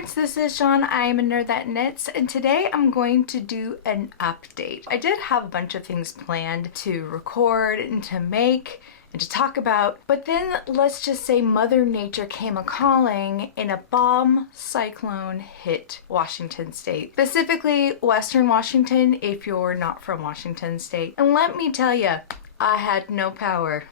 nerds, this is Sean. I am a nerd that knits, and today I'm going to do an update. I did have a bunch of things planned to record and to make and to talk about, but then let's just say Mother Nature came a-calling and a bomb cyclone hit Washington State. Specifically, Western Washington if you're not from Washington State. And let me tell you, I had no power.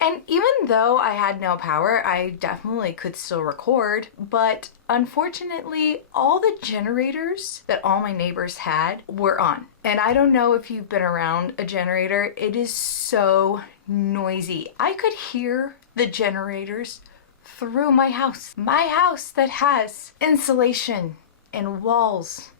And even though I had no power, I definitely could still record, but unfortunately, all the generators that all my neighbors had were on. And I don't know if you've been around a generator, it is so noisy. I could hear the generators through my house. My house that has insulation and walls.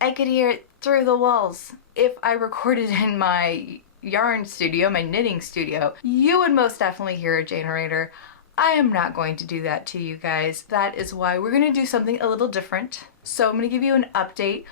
I could hear it through the walls. If I recorded in my yarn studio, my knitting studio, you would most definitely hear a generator. I am not going to do that to you guys. That is why we're going to do something a little different. So I'm going to give you an update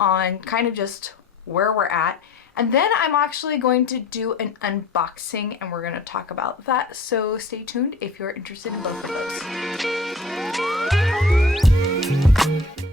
on kind of just where we're at. And then I'm actually going to do an unboxing and we're going to talk about that. So stay tuned if you're interested in both of those.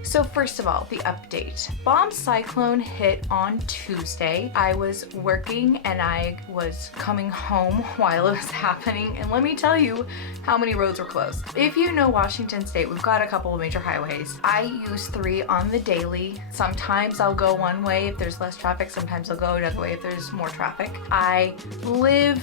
So first of all, the update. Bomb Cyclone hit on Tuesday. I was working and I was coming home while it was happening, and let me tell you how many roads were closed. If you know Washington State, we've got a couple of major highways. I use 3 on the daily. Sometimes I'll go one way if there's less traffic, sometimes I'll go another way if there's more traffic. I live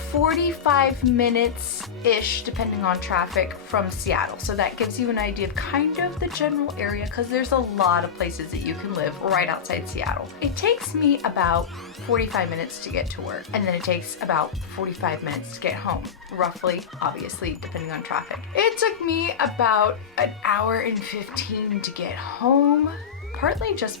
45 minutes-ish, depending on traffic, from Seattle. So that gives you an idea of kind of the general area, because there's a lot of places that you can live right outside Seattle. It takes me about 45 minutes to get to work, and then it takes about 45 minutes to get home, roughly, obviously, depending on traffic. It took me about an hour and 15 to get home. Partly just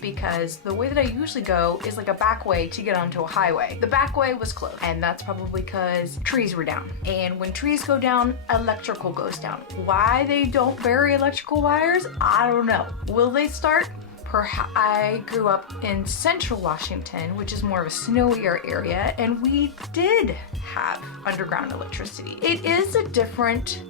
because the way that I usually go is like a back way to get onto a highway. The back way was closed, and that's probably because trees were down. And when trees go down, electrical goes down. Why they don't bury electrical wires, I don't know. Will they start? Perhaps. I grew up in central Washington, which is more of a snowier area, and we did have underground electricity. It is a different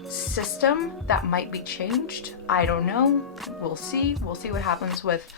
system that might be changed. I don't know. We'll see. We'll see what happens with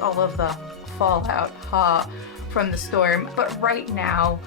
all of the fallout from the storm. But right now,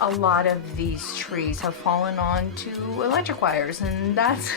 a lot of these trees have fallen onto electric wires, and that's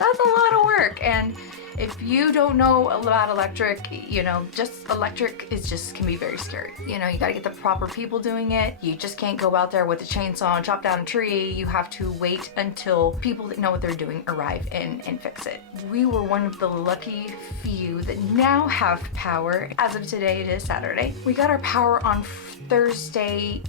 a lot of work. And if you don't know about electric, you know, just electric can be very scary. You know, you gotta get the proper people doing it. You just can't go out there with a chainsaw and chop down a tree. You have to wait until people that know what they're doing arrive and fix it. We were one of the lucky few that now have power. As of today, it is Saturday. We got our power on Thursday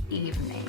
evening.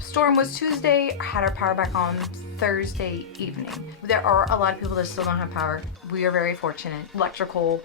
Storm was Tuesday, had our power back on Thursday evening. There are a lot of people that still don't have power. We are very fortunate. Electrical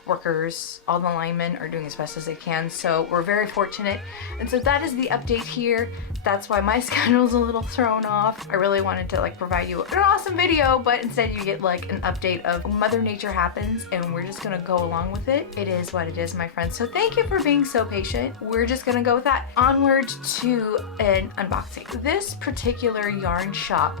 workers, all the linemen are doing as best as they can, so we're very fortunate. And so that is the update here. That's why my schedule's a little thrown off. I really wanted to like provide you an awesome video, but instead you get like an update of Mother Nature happens, and we're just gonna go along with it. It is what it is, my friends. So thank you for being so patient. We're just gonna go with that. Onward to an unboxing. This particular yarn shop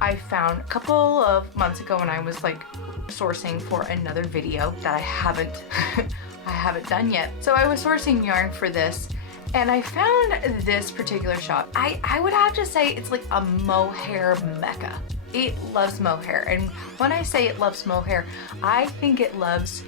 I found a couple of months ago when I was like sourcing for another video that I haven't done yet. So I was sourcing yarn for this, and I found this particular shop. I would have to say it's like a mohair mecca. It loves mohair, and when I say it loves mohair, I think it loves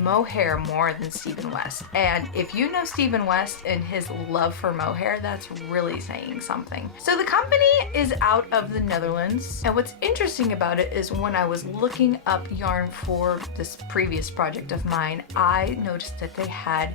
mohair more than Stephen West. And if you know Stephen West and his love for mohair, that's really saying something. So the company is out of the Netherlands, and what's interesting about it is when I was looking up yarn for this previous project of mine, I noticed that they had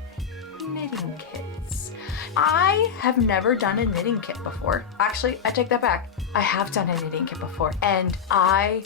knitting kits. I have never done a knitting kit before. Actually, I take that back. I have done a knitting kit before, and I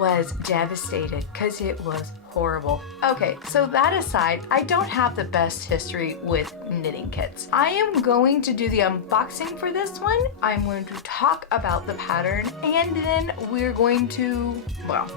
was devastated because it was horrible. Okay, so that aside, I don't have the best history with knitting kits. I am going to do the unboxing for this one. I'm going to talk about the pattern, and then we're going to, well,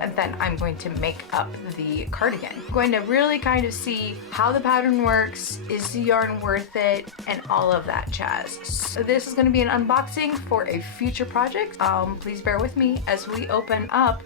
and then I'm going to make up the cardigan. I'm going to really kind of see how the pattern works, is the yarn worth it, and all of that jazz. So this is going to be an unboxing for a future project. Please bear with me as we open up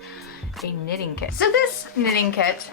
a knitting kit. So this knitting kit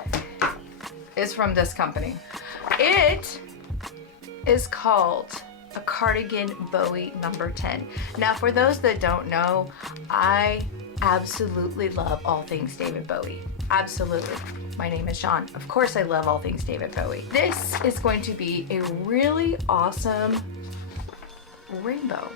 is from this company. It is called a cardigan Bowie number 10. Now for those that don't know, I absolutely love all things David Bowie. Absolutely. My name is Sean. Of course I love all things David Bowie. This is going to be a really awesome rainbow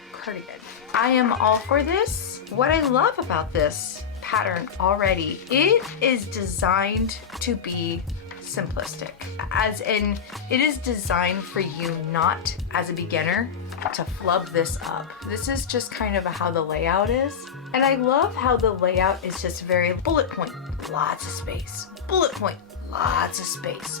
cardigan. I am all for this. What I love about this pattern already, it is designed to be simplistic, as in it is designed for you not as a beginner to flub this up. This is just kind of how the layout is, and I love how the layout is just very bullet point, lots of space, bullet point, lots of space,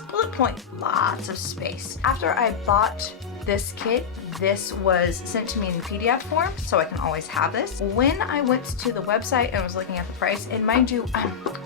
bullet point, lots of space. After I bought this kit, this was sent to me in PDF form, so I can always have this. When I went to the website and was looking at the price, and mind you,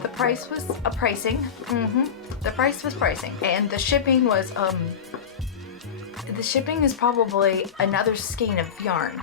the price was a pricing. The price was pricing, and the shipping was the shipping is probably another skein of yarn,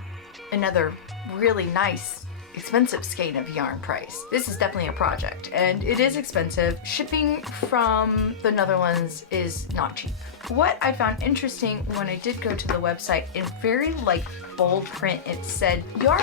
another really nice expensive skein of yarn price. This is definitely a project, and it is expensive. Shipping from the Netherlands is not cheap. What I found interesting when I did go to the website, in very like bold print, it said yarn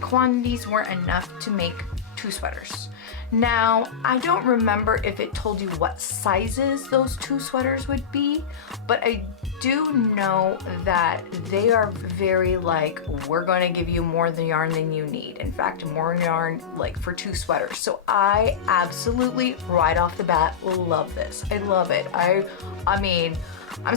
quantities weren't enough to make 2 sweaters. Now, I don't remember if it told you what sizes those 2 sweaters would be, but I do know that they are very like, we're going to give you more the yarn than you need. In fact, more yarn like for 2 sweaters. So I absolutely, right off the bat, love this. I love it. I mean, I'm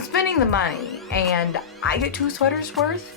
spending the money and I get 2 sweaters worth.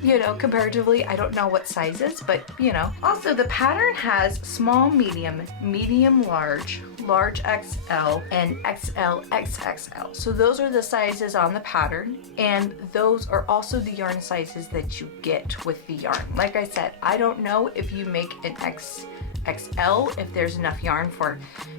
You know, comparatively, I don't know what sizes, but you know. Also, the pattern has small, medium, medium, large, large XL, and XL, XXL. So those are the sizes on the pattern, and those are also the yarn sizes that you get with the yarn. Like I said, I don't know if you make an XL, if there's enough yarn for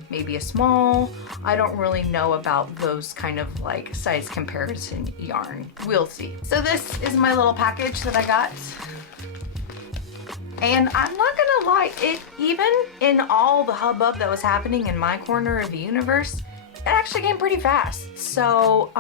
maybe a small. I don't really know about those kind of like size comparison yarn. We'll see. So this is my little package that I got. And I'm not gonna lie, it even in all the hubbub that was happening in my corner of the universe, it actually came pretty fast. So,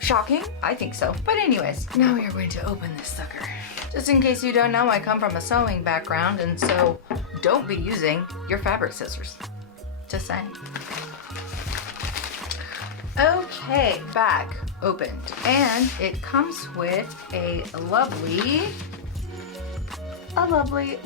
shocking? I think so. But anyways, now we are going to open this sucker. Just in case you don't know, I come from a sewing background, and so don't be using your fabric scissors. Just saying. Okay, bag opened, and it comes with a lovely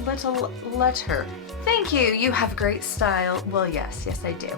little letter. Thank you, you have great style. Well, yes, I do.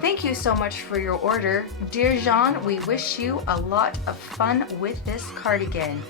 Thank you so much for your order. Dear Jean, we wish you a lot of fun with this cardigan.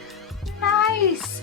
Nice.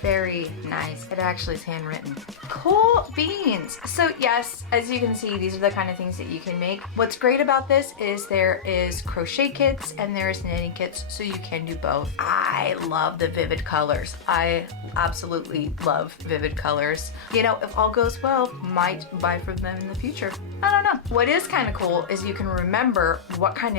Very nice. It actually is handwritten. Cool beans. So yes, as you can see, these are the kind of things that you can make. What's great about this is there is crochet kits and there's knitting kits, so you can do both. I love the vivid colors. I absolutely love vivid colors. You know, if all goes well, might buy from them in the future. I don't know. What is kind of cool is you can remember what kind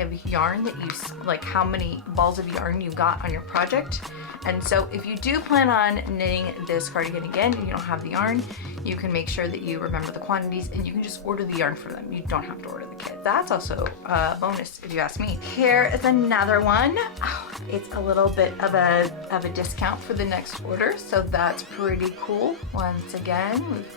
of yarn that you, like how many balls of yarn you got on your project. And so if you do plan on knitting this cardigan again and you don't have the yarn, you can make sure that you remember the quantities and you can just order the yarn for them. You don't have to order the kit. That's also a bonus if you ask me. Here is another one. Oh, it's a little bit of a discount for the next order, so that's pretty cool. Once again, we've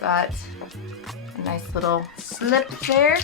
got a nice little slip there.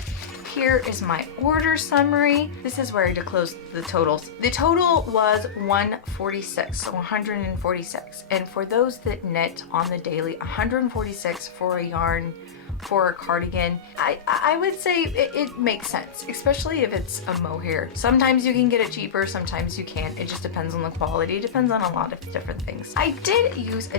Here is my order summary. This is where I disclose the totals. The total was 146, so 146. And for those that knit on the daily, 146 for a yarn for a cardigan, I would say it makes sense, especially if it's a mohair. Sometimes you can get it cheaper, sometimes you can't. It just depends on the quality. It depends on a lot of different things. I did use a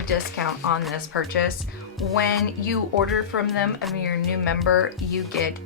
discount on this purchase. When you order from them and you're a new member, you get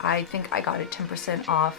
I think I got a 10% off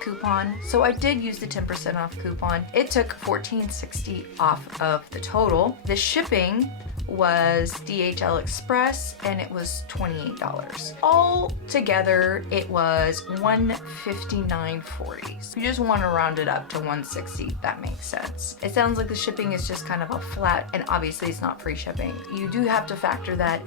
coupon. So I did use the 10% off coupon. It took $14.60 off of the total. The shipping was DHL Express and it was $28. All together, it was $159.40. So you just want to round it up to $160, if that makes sense. It sounds like the shipping is just kind of a flat, and obviously it's not free shipping. You do have to factor that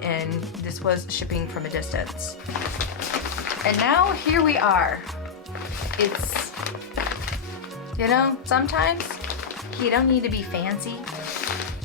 in. This was shipping from a distance. And now here we are. It's, you know, sometimes you don't need to be fancy.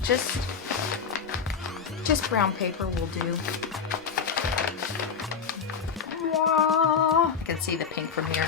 Just brown paper will do. I can see the pink from here.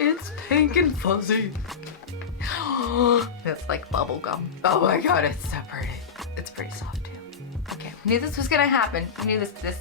It's pink and fuzzy. It's like bubble gum. Oh my god, it's so pretty. It's pretty soft too. Okay, knew this was gonna happen. I knew this was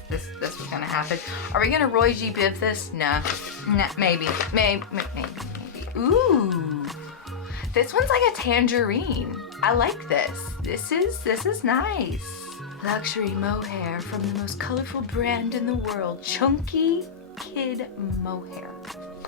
gonna happen. Are we gonna Roy G. Biv this? Nah, maybe. Ooh, this one's like a tangerine. I like this. This is nice. Luxury mohair from the most colorful brand in the world, Chunky Kid Mohair.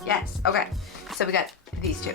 Yes. Okay. So we got these two.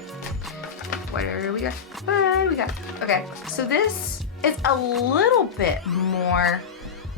What do we got? What do we got? Okay. So this is a little bit more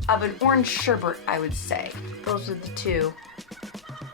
of an orange sherbet, I would say. Those are the two.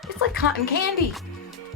It's like cotton candy.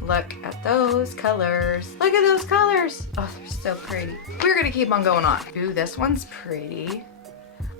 Look at those colors. Look at those colors. Oh, they're so pretty. We're gonna keep on going on. Ooh, this one's pretty.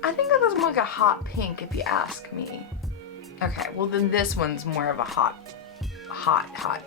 I think that was more like a hot pink if you ask me. Okay, well then this one's more of a hot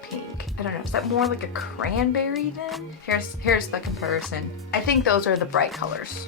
pink. I don't know, is that more like a cranberry then? Here's the comparison. I think those are the bright colors,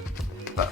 but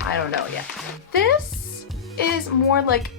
I don't know yet. This is more like,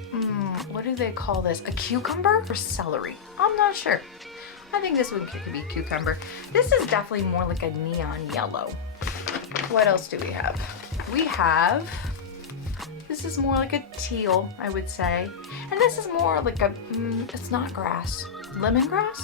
what do they call this? A cucumber or celery? I'm not sure. I think this one could be cucumber. This is definitely more like a neon yellow. What else do we have? We have, this is more like a teal, I would say. And this is more like a, it's not grass. Lemongrass?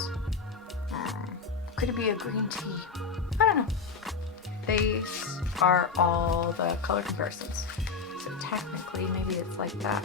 Could it be a green tea? I don't know. These are all the color comparisons. So technically, maybe it's like that.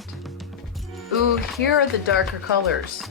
Ooh, here are the darker colors.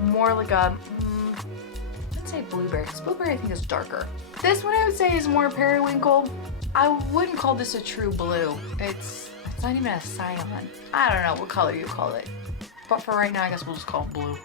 More like a, let's say blueberry, because blueberry I think is darker. This one I would say is more periwinkle. I wouldn't call this a true blue. It's not even a cyan. I don't know what color you call it. But for right now, I guess we'll just call it blue.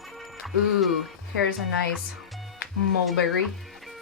Ooh, here's a nice mulberry.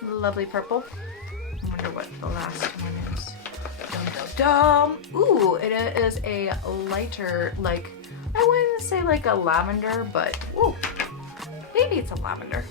Lovely purple. I wonder what the last one is. Dum dum dum. Ooh, it is a lighter, like, I wouldn't say like a lavender, but ooh, maybe it's a lavender.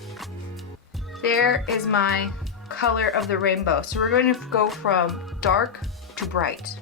There is my color of the rainbow. So we're going to go from dark to bright.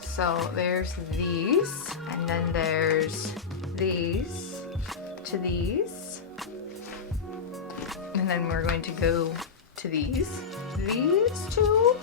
So there's these, and then there's these to these, and then we're going to go to these two,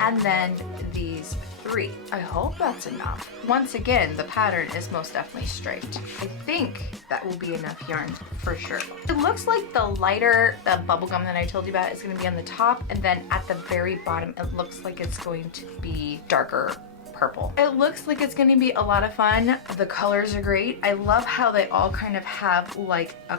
and then these three. I hope that's enough. Once again, the pattern is most definitely straight. I think that will be enough yarn for sure. It looks like the lighter, the bubble gum that I told you about is going to be on the top, and then at the very bottom, it looks like it's going to be darker purple. It looks like it's going to be a lot of fun. The colors are great. I love how they all kind of have like a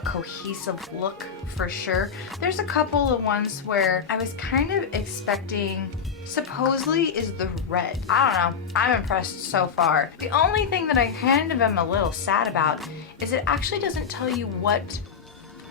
cohesive look for sure. There's a couple of ones where I was kind of expecting, supposedly is the red. I don't know. I'm impressed so far. The only thing that I kind of am a little sad about is it actually doesn't tell you what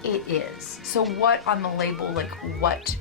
it is. So what on the label, like what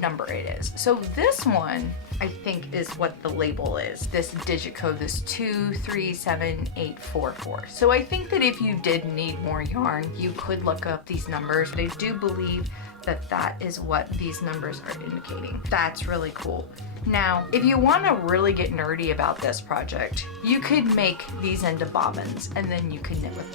number it is. So this one, I think, is what the label is. This digit code, this 237844. So I think that if you did need more yarn, you could look up these numbers. But I do believe that that is what these numbers are indicating. That's really cool. Now, if you want to really get nerdy about this project, you could make these into bobbins, and then you can knit with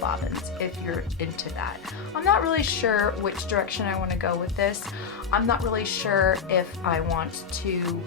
bobbins if you're into that. I'm not really sure which direction I want to go with this. I'm not really sure if I want to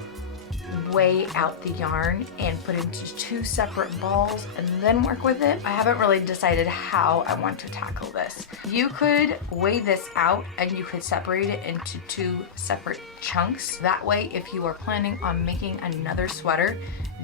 weigh out the yarn and put it into two separate balls and then work with it. I haven't really decided how I want to tackle this. You could weigh this out and you could separate it into two separate chunks. That way, if you are planning on making another sweater,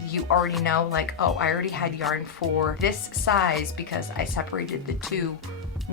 you already know, like, oh, I already had yarn for this size because I separated the two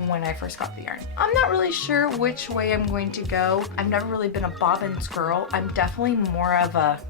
when I first got the yarn. I'm not really sure which way I'm going to go. I've never really been a bobbins girl. I'm definitely more of a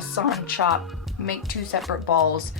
sawn chop, make 2 separate balls,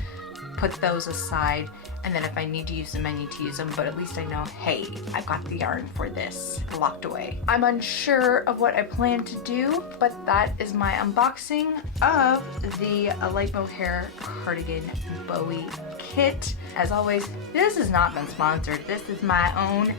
put those aside, and then if I need to use them, I need to use them, but at least I know, hey, I've got the yarn for this locked away. I'm unsure of what I plan to do, but that is my unboxing of the Light Mohair Cardigan Bowie kit. As always, this has not been sponsored. This is my own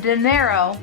dinero,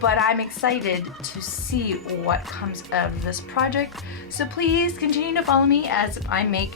but I'm excited to see what comes of this project. So please continue to follow me as I make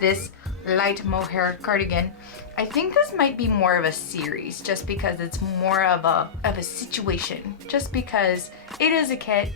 this light mohair cardigan. I think this might be more of a series just because it's more of a situation, just because it is a kit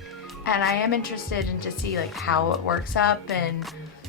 and I am interested in to see like how it works up and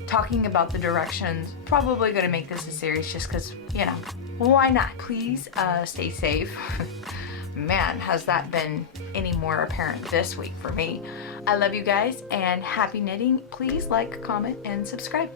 talking about the directions. Probably gonna make this a series just because, you know, why not? Please stay safe. Man, has that been any more apparent this week for me. I love you guys and happy knitting. Please like, comment, and subscribe.